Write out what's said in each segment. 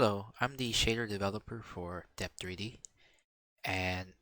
Hello, I'm the shader developer for Depth3D, and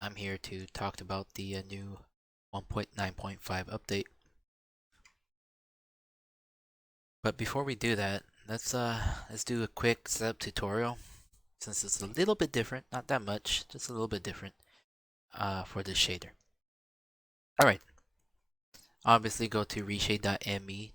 I'm here to talk about the new 1.9.5 update. But before we do that, let's do a quick setup tutorial, since it's a little bit different, not that much, just a little bit different for this shader. All right, obviously go to reshade.me,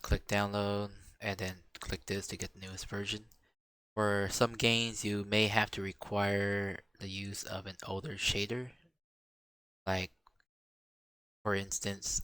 click download, and then click this to get the newest version. For some games, you may have to require the use of an older shader, like for instance,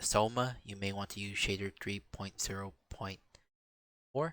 Soma, you may want to use shader 3.0.4.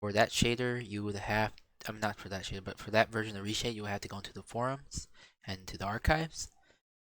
For that shader, you would have, I'm not for that shader, but for that version of Reshade, you would have to go into the forums and to the archives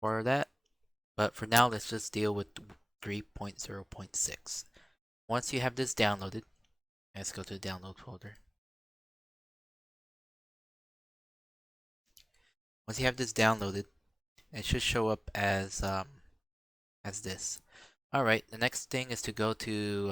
for that. But for now, let's just deal with 3.0.6. Once you have this downloaded, let's go to the download folder. Once you have this downloaded, it should show up as this. All right, the next thing is to go to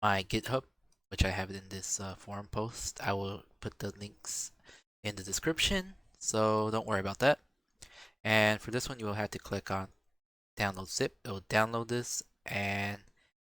my GitHub, which I have it in this forum post. I will put the links in the description, so don't worry about that. And for this one, you will have to click on download zip. It will download this, and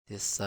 this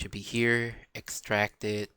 should be here. Extract it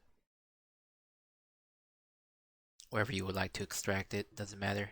wherever you would like to extract it. Doesn't matter.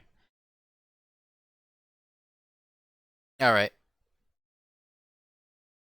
All right.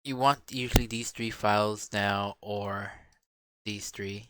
You want usually these three files now, or these three.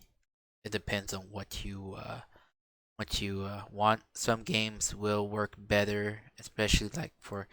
It depends on what you want. Some games will work better, especially like for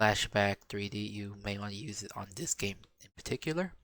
Flashback 3D. You may want to use it on this game in particular.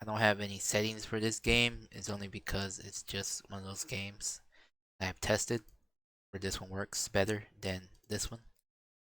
I don't have any settings for this game. It's only because it's just one of those games I have tested where this one works better than this one.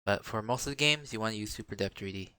But for most of the games, you want to use SuperDepth3D.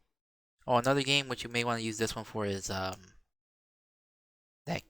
Oh, another game which you may want to use this one for is that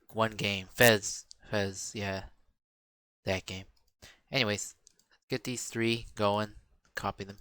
one game, Fez, yeah, that game. Anyways, get these three going, copy them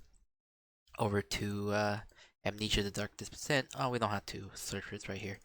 over to Amnesia the Dark Descent. Oh, we don't have to search for it, right here.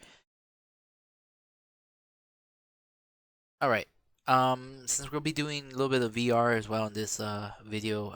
Alright, since we'll be doing a little bit of VR as well in this video,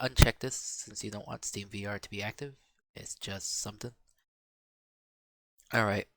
uncheck this since you don't want Steam VR to be active. It's just something. Alright,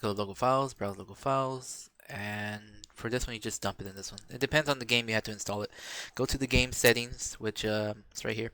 go to local files, browse local files, and for this one you just dump it in this one. It depends on the game, you have to install it. Go to the game settings, which is right here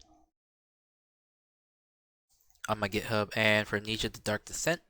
on my GitHub, and for Amnesia the Dark Descent,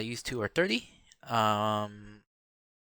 use 2 or 30.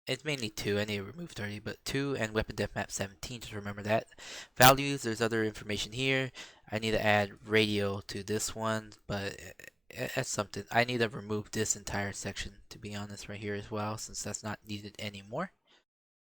It's mainly 2, I need to remove 30, but 2 and weapon depth map 17, just remember that. Values, there's other information here. I need to add radio to this one, but that's something. I need to remove this entire section, to be honest, right here as well, since that's not needed anymore.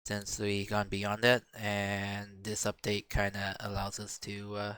Since we gone beyond that, and this update kind of allows us to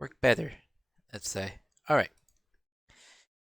work better, let's say. Alright.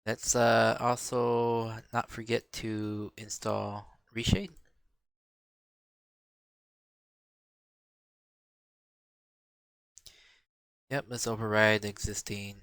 Let's also not forget to install Reshade. Yep, let's override the existing.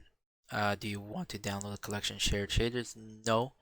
Do you want to download a collection of shared shaders? No,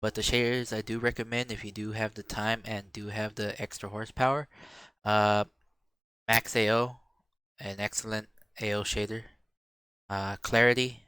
but the shaders I do recommend if you do have the time and do have the extra horsepower. MAXAO, an excellent AO shader. Clarity,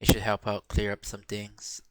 it should help out clear up some things.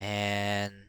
And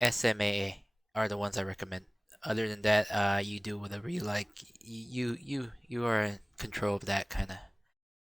SMAA are the ones I recommend. Other than that, you do whatever you like. You are in control of that kind of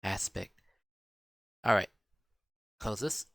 aspect. All right, close this.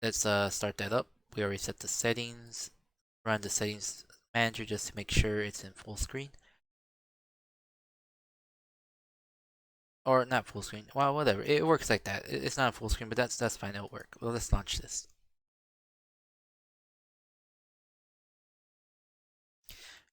Let's start that up. We already set the settings. Run the settings manager just to make sure it's in full screen. Or not full screen. Well, whatever. It works like that. It's not full screen, but that's fine. It'll work. Well, let's launch this.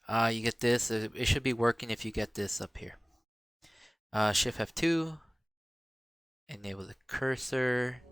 You get this. It should be working if you get this up here. Shift F2. Enable the cursor.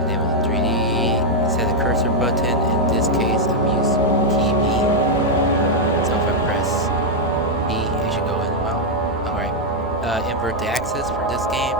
Enable the 3D. Set the cursor button. In this case, I'm using key B. So if I press B, it should go in well. Alright. Invert the axis for this game.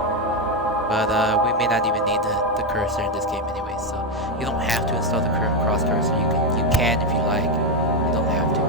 But we may not even need the cursor in this game anyway, so you don't have to install the cross cursor. You can if you like. You don't have to.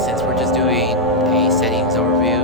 Since we're just doing a settings overview,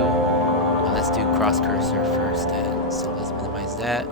let's do cross cursor first. And so let's minimize that.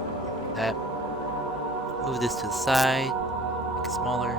Move this to the side. Make it smaller.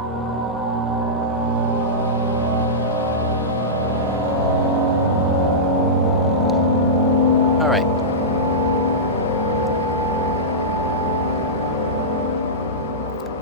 All right.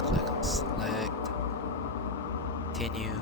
Click on select. Continue.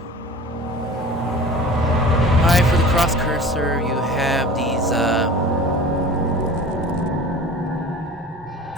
Alright, for the cross cursor, you have these,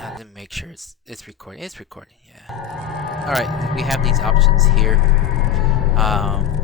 let me make sure it's recording. It's recording, yeah. Alright, we have these options here,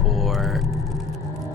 for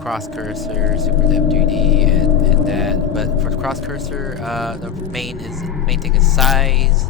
cross cursor, SuperDepth3D, and that. But for the cross cursor, the main thing is size.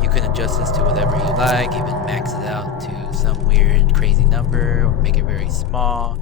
You can adjust this to whatever you like, even max it out to some weird, crazy number, or make it very small.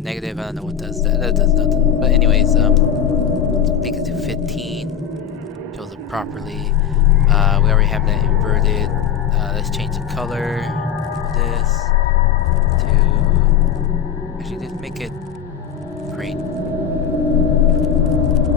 Negative, I don't know what does that. That does nothing. But anyways, make it to 15. Shows it properly. We already have that inverted. Let's change the color of this to actually just make it green.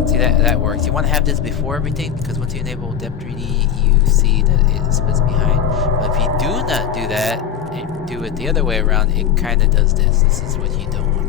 See, that works. You want to have this before everything, because once you enable Depth3D, you see that it splits behind. But if you do not do that and do it the other way around, it kind of does this. This is what you don't want.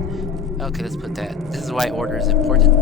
Okay, let's put that. This is why order is important.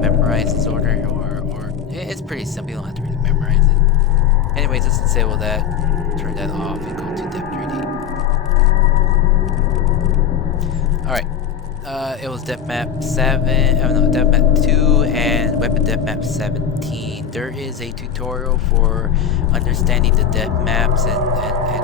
Memorize this order, or it's pretty simple. You don't have to really memorize it. Anyways, let's disable that, turn that off, and go to Depth3D. Alright. It was depth map 7, depth map 2 and weapon depth map 17. There is a tutorial for understanding the depth maps and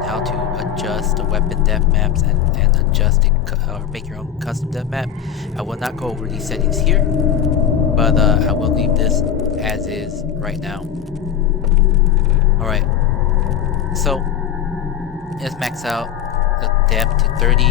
how to adjust the weapon depth maps and adjust it, or make your own custom depth map. I will not go over these settings here, but I will leave this as is right now. Alright, so let's max out the depth to 30.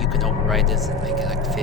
You can override this and make it like 50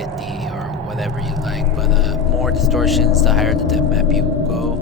or whatever you like, but more distortions, the higher the depth map you go.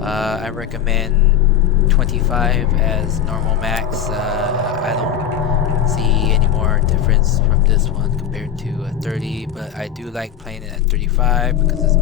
I recommend 25 as normal max. I don't see any more difference from this one compared to 30, but I do like playing it at 35 because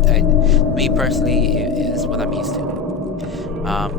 me personally, it is what I'm used to.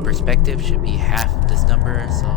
Perspective should be half this number, so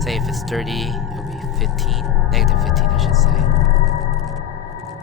say if it's 30, it'll be 15, negative 15 I should say.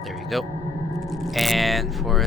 There you go. And for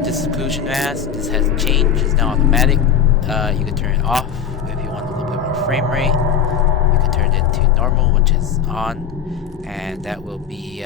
this occlusion mask, this has changed, it's now automatic. You can turn it off if you want a little bit more frame rate. You can turn it to normal, which is on, and that will be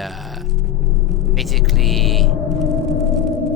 basically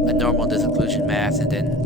a normal disocclusion mask, and then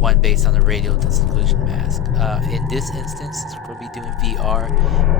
one based on a radial disocclusion mask. In this instance, since we'll be doing VR,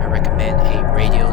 I recommend a radial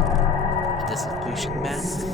disocclusion mask.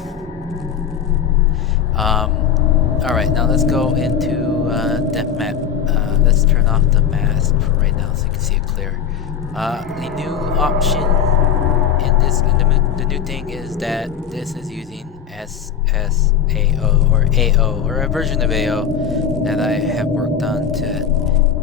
Alright, now let's go into depth map. Let's turn off the mask for right now so you can see it clear. The new option in this, the new thing is that this is using SSAO or AO, or a version of AO that I have worked on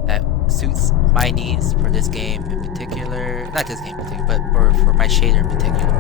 that suits my needs for this game in particular. Not this game in particular, but for my shader in particular.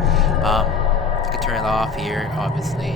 You can turn it off here, obviously.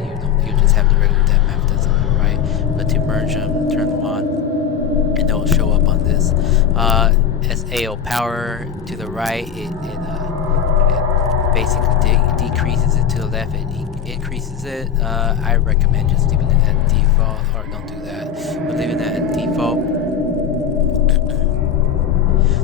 You just have the regular depth map that's on the right. But to merge them, turn them on, and they'll show up on this. As AO power to the right, it basically decreases it to the left, it increases it. I recommend just leaving it at default, or don't do that, but leaving it at default.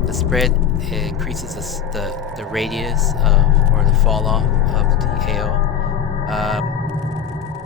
The spread increases the radius of, or the fall off of the AO.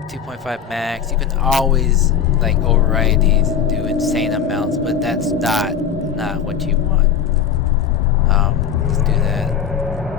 2.5 max. You can always like override these and do insane amounts, but that's not what you want. Let's do that.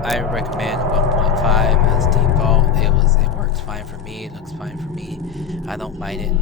I recommend 1.5 as default. It works fine for me. It looks fine for me. I don't mind it.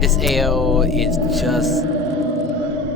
This AO is just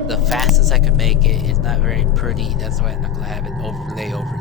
the fastest I can make it. It's not very pretty. That's why I'm not gonna have it overlay over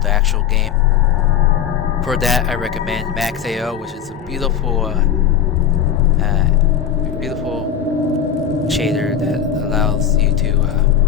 the actual game. For that, I recommend MAXAO, which is a beautiful beautiful shader that allows you to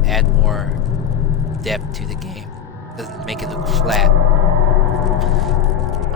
add more depth to the game. Doesn't make it look flat.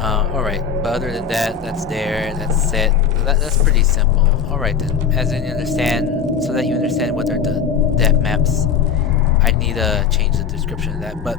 Alright, but other than that, that's there, that's set. That's pretty simple. Alright then, so that you understand what are the depth maps, I need to change the description of that, but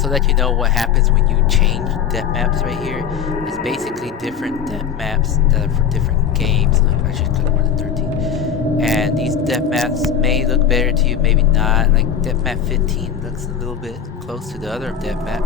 so that you know what happens when you change depth maps right here, it's basically different depth maps that are for different games. I should click more than 13. And these depth maps may look better to you, maybe not. Like depth map 15 looks a little bit close to the other depth map,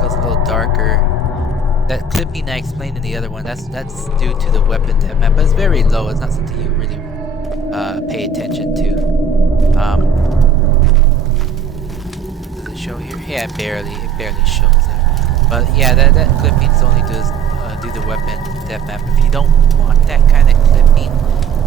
goes a little darker. That clipping I explained in the other one, that's due to the weapon depth map, but it's very low. It's not something you really pay attention to. Does it show here? Yeah, it barely shows it. But yeah, that clippings only does do the weapon depth map. If you don't want that kind of clipping,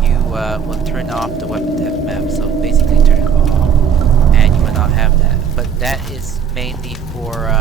you will turn off the weapon depth map. So basically turn it off, and you will not have that. But that is mainly for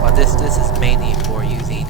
well, this is mainly for using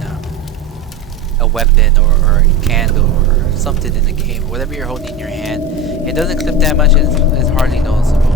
a weapon or a candle or something in the game. Whatever you're holding in your hand, it doesn't clip that much. It's hardly noticeable.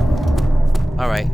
All right.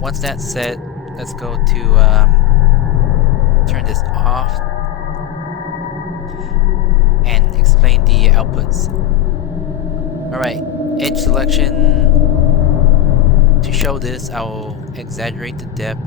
Once that's set, let's go to turn this off and explain the outputs. Alright, edge selection. To show this, I will exaggerate the depth,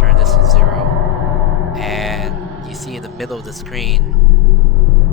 turn this to 0, and you see in the middle of the screen,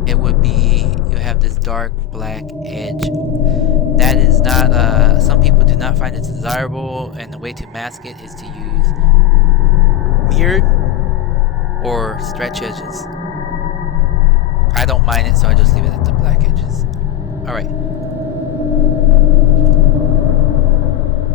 it would be, you have this dark black edge. That is not, some people do not find it desirable, and the way to mask it is to use mirrored or stretch edges. I don't mind it, so I just leave it at the black edges. Alright.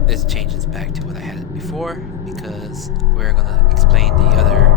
This changes back to what I had before, because we're gonna explain the other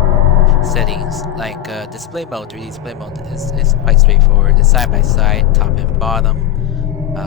settings. Like display mode, 3D display mode is quite straightforward. It's side by side, top and bottom.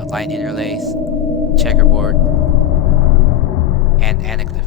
Line interlace, checkerboard, and anaglyph.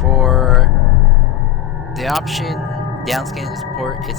For the option downscan is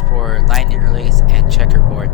for line interlace and checkerboard.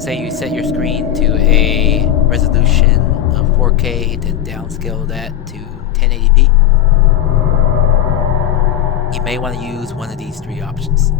Say you set your screen to a resolution of 4K, then downscale that to 1080p. You may want to use one of these three options.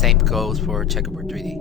Same goes for Checkerboard 3D.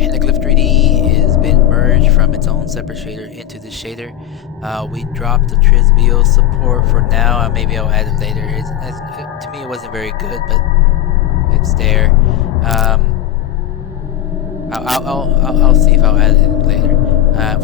Anaglyph 3D has been merged from its own separate shader into this shader. We dropped the Trisvio support for now. Maybe I'll add it later. To me, it wasn't very good, but it's there. I'll see if I'll add it later.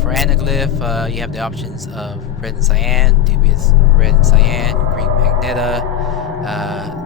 For Anaglyph, you have the options of red and cyan, dubious red and cyan, green magneta,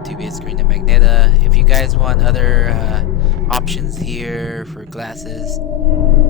dubious green and magneta. If you guys want other options here for glasses,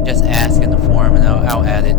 just ask in the forum and I'll add it.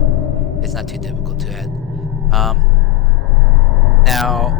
It's not too difficult to add. Now,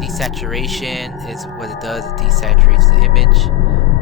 desaturation is what it does. It desaturates the image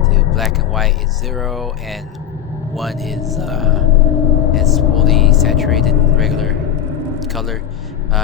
to black and white is 0, and 1 is fully saturated regular color.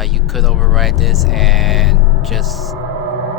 You could override this and just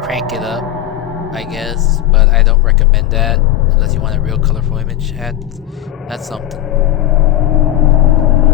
crank it up, I guess, but I don't recommend that unless you want a real colorful image. That's something.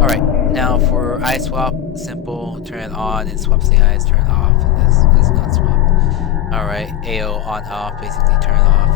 Alright, now for eye swap, simple, turn it on, it swaps the eyes, turn it off, and that's not swapped. Alright, AO on off, basically turn it off,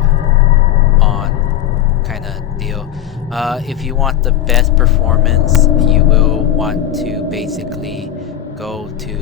on kind of deal. If you want the best performance, you will want to basically go to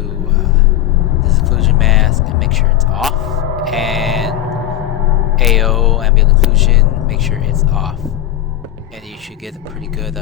this occlusion mask and make sure it's off, and AO, ambient occlusion, make sure it's off, and you should get a pretty good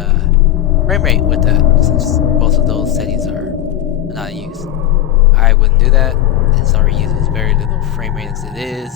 frame rate with that, since both of those settings are not in use. I wouldn't do that. It's already uses very little frame rate as it is.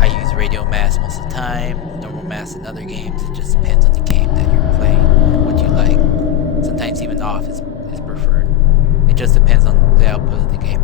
I use radio mask most of the time, normal mask in other games. It just depends on the game that you're playing and what you like. Sometimes even off is preferred. It just depends on the output of the game.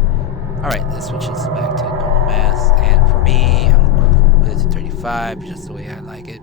Alright, this switches back to normal mask, and for me, I'm gonna put it to 35, just the way I like it.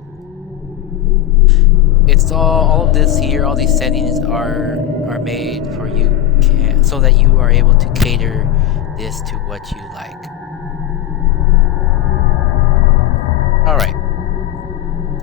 It's all of this here, all these settings are made for you, so that you are able to cater this to what you like.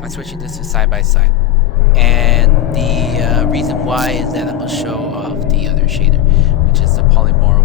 I'm switching this to side by side. And the reason why is that I'm going to show off the other shader, which is the polynormal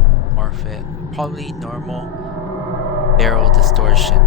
barrel distortion.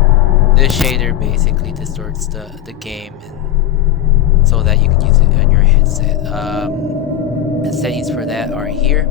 This shader basically distorts the game and so that you can use it on your headset. The settings for that are here.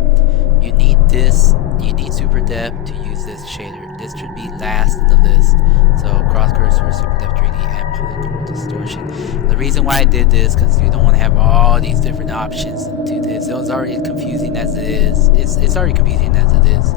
You need SuperDepth to use this shader. This should be last in the list. So cross cursor, SuperDepth3D, and polynormal distortion. The reason why I did this because you don't want to have all these different options to do this. It was already confusing as it is. It's already confusing as it is.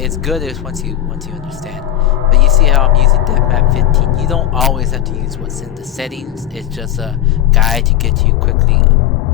It's good once you understand. But you see how I'm using Depth Map 15. You don't always have to use what's in the settings. It's just a guide to get you quickly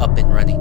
up and running.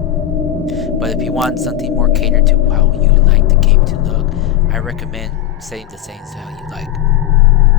But if you want something more catered to how you like the game to look, I recommend setting the settings to how you like.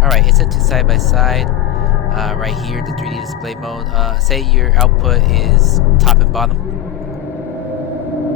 Alright, it's set to side by side. Right here, the 3D display mode. Say your output is top and bottom,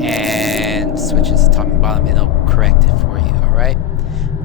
and switches to top and bottom, and it'll correct it for you. Alright,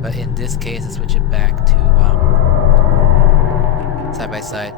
but in this case, I switch it back to side by side.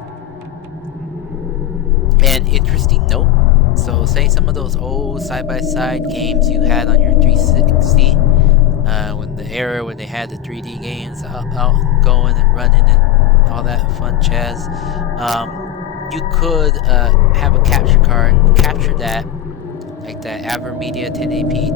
And interesting note. So say some of those old side-by-side games you had on your 360, when the era when they had the 3D games out and going and running and all that fun jazz, you could have a capture card, capture that, like that AverMedia 1080p,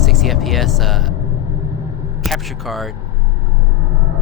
60 FPS capture card,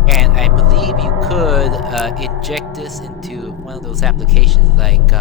and I believe you could inject this into one of those applications like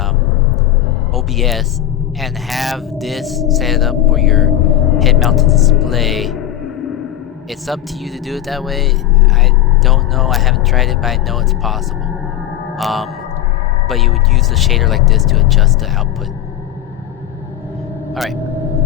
OBS and have this set up for your head-mounted display. It's up to you to do it that way. I don't know, I haven't tried it, but I know it's possible. But you would use the shader like this to adjust the output. Alright,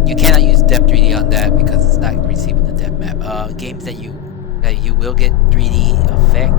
you cannot use Depth3D on that because it's not receiving the depth map. Games that you will get 3D effect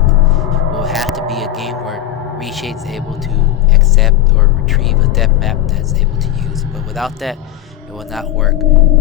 will have to be a game where Reshade's able to accept or retrieve a depth map that's able to use, but without that, it will not work.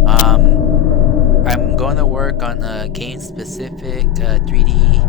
I'm going to work on a game-specific 3D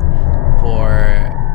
for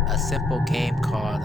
a simple game called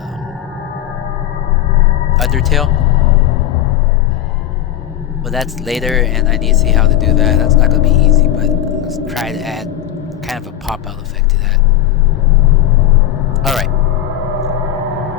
Undertale. But that's later, and I need to see how to do that. That's not going to be easy, but let's try to add kind of a pop-out effect to that. Alright.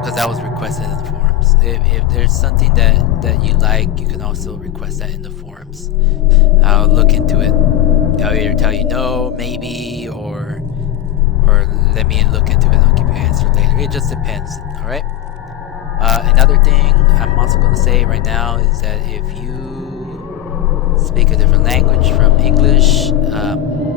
Because that was requested in the forums. If there's something that you like, you can also request that in the forums. I'll look into it. I'll either tell you no, maybe, or let me look into it and I'll give you an answer later. It just depends, alright? Another thing I'm also going to say right now is that if you speak a different language from English,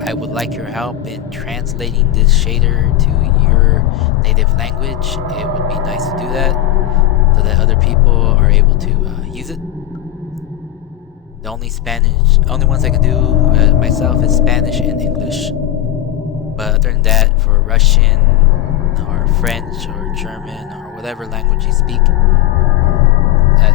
I would like your help in translating this shader to your native language. It would be nice to do that so that other people are able to use it. The only ones I can do myself is Spanish and English. But other than that, for Russian or French or German or whatever language you speak,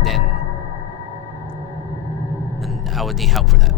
then I would need help for that.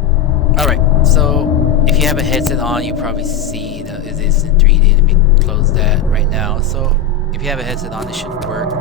Alright, so if you have a headset on, you probably see that it is in 3D. Let me close that right now. So if you have a headset on, it should work.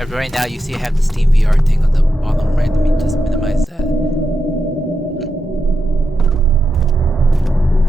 And right now, you see I have the Steam VR thing on the bottom right. Let me just minimize that.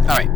Alright,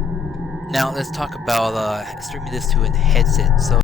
now let's talk about streaming this to a headset. So